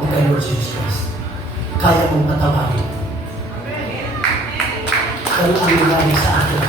kay Lord Jesus Christ. Kaya mong patawarin. Kaya ang nangyari sa akin.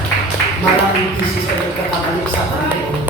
Maraming pieces na nagkakamali sa Panginoon.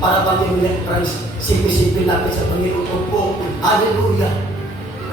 Para bang yung reference, sipi-sipi namin sa Panginoon po. Hallelujah!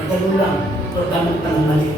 Ganun lang. Pero damit na ng mali.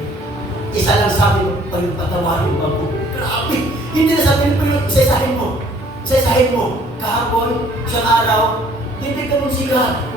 Isa lang sabi mo, patawarin mo po. Grabe! Hindi na sabihin po yun, isasahin mo. Isasahin mo. Kahapon, siyang araw, hindi ka mong sigat.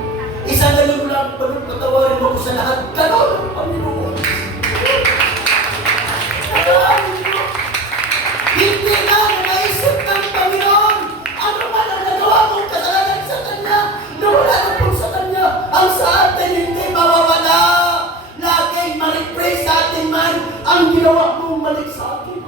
Isa na lang, patawarin mo ko sa lahat. Ganon ang Panginoon. Hindi na naisip ng Panginoon. Ano man ang nagawa mong kasalanan sa Kanya, nawala na po sa Kanya. Ang sa atin hindi mawawala. Laging ma-replace sa atin man ang ginawa mong mali sa atin.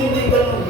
Hindi ganun.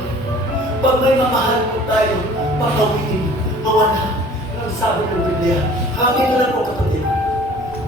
Pag may mamahal po tayo, pagawin, mawala. Ang sabi ng Biblia, kami na lang po kapatid.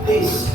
Please,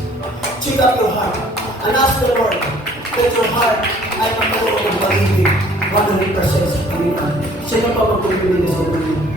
check up your heart and ask the Lord that your heart ay magkaroon ng pag-ibig 100% sa Panginoon. Sino pa magpapili sa Panginoon?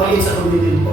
Maging sa Panginoon po.